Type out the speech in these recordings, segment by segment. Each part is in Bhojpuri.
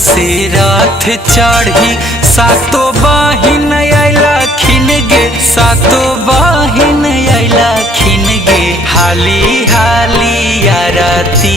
से रथ चढ़ी सातो बहिन अइलखिन गे, सातो बहिन अइलखिन गे, हाली हाली आरती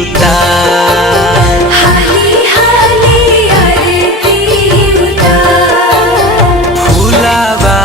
उतार, हाली हाली आरती उतार। फूलावा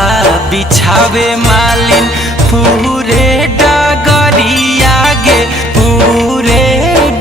बिछावे मालिन पूरे डगरिया गे, पूरे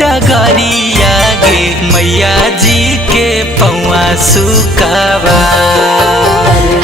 डगरिया गे, मैया जी के पौआ सुकावा,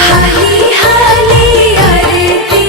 हाली हाली आरती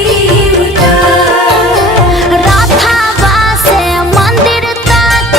उतार। राधावा से मंदिर तक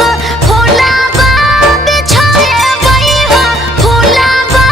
फूलावा बिछाए बई हो, फूलावा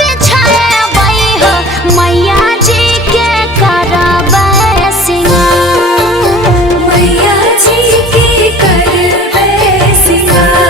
बिछाए बई हो, मैया जी के करबै सिंगार, मैया जी के करबै सिंगार।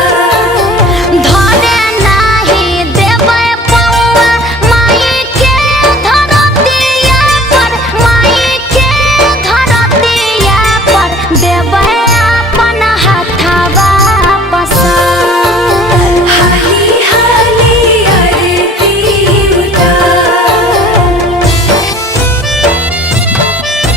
धरे नाही देबै पौआ माई के धरतिया पर, माई के धरतिया पर, देबै अपन हाथवा पसार, हाली हाली आरती उतार।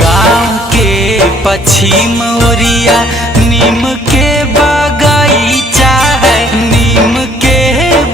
गाँव के पश्चिम ओरिया नीम के बगीचा है, नीम के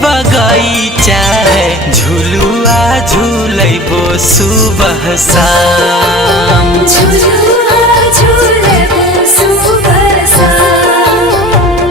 बगीचा है, झुलुआ झूलैबो सुबह शाम, झुलुआ झुलबो सुबह शाम।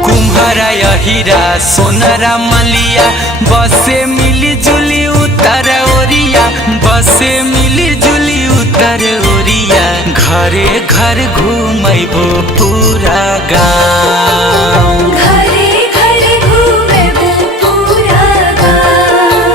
कुम्हारा हीरा सोनरा मलिया बसे मिली जुली उतर ओरिया, बसे मिली जुली उतर ओरिया, घरे घर घूमैबो पूरा गाँव, घरे घरे घूमेबो पूरा गाँव।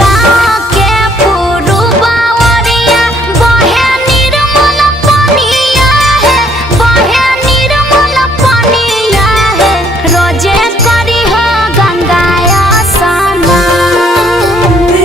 गाँव के पुरुबा ओरिया बहे निर्मल पनिया है, बहे निर्मल पनिया है, रोजे करी हो गंगाया स्नान,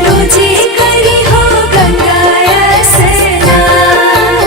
रोजे करी हो गंगाया स्नान।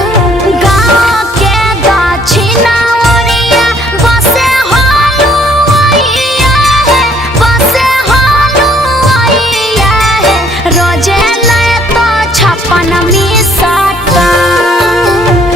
गाँव के दक्षिणा ओरिया बसे हलुआइया है, बसे हलुआइया है, रोजे ले तो 56 मिसटा,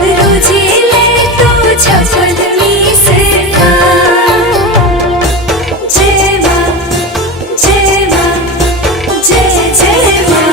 रोजे ले तो 56 मिसटा। जय माँ, जय माँ, जय जय माँ।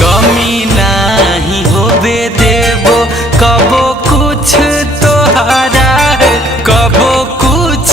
कमी नाही होबे देबो कबो कुछ तोहारा है, कबो कुछ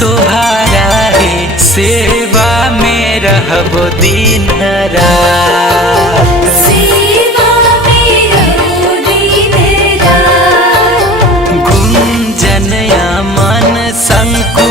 तोहारा है, सेवा में रहबो दिन रात, सेवा में रहो दिन रात। गुंजनया मन शंकु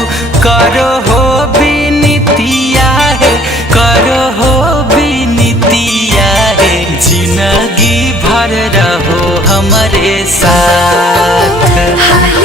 करो हो विनितिया है, करो हो विनितिया है, जिंदगी भर रहो हमरे साथ, हाली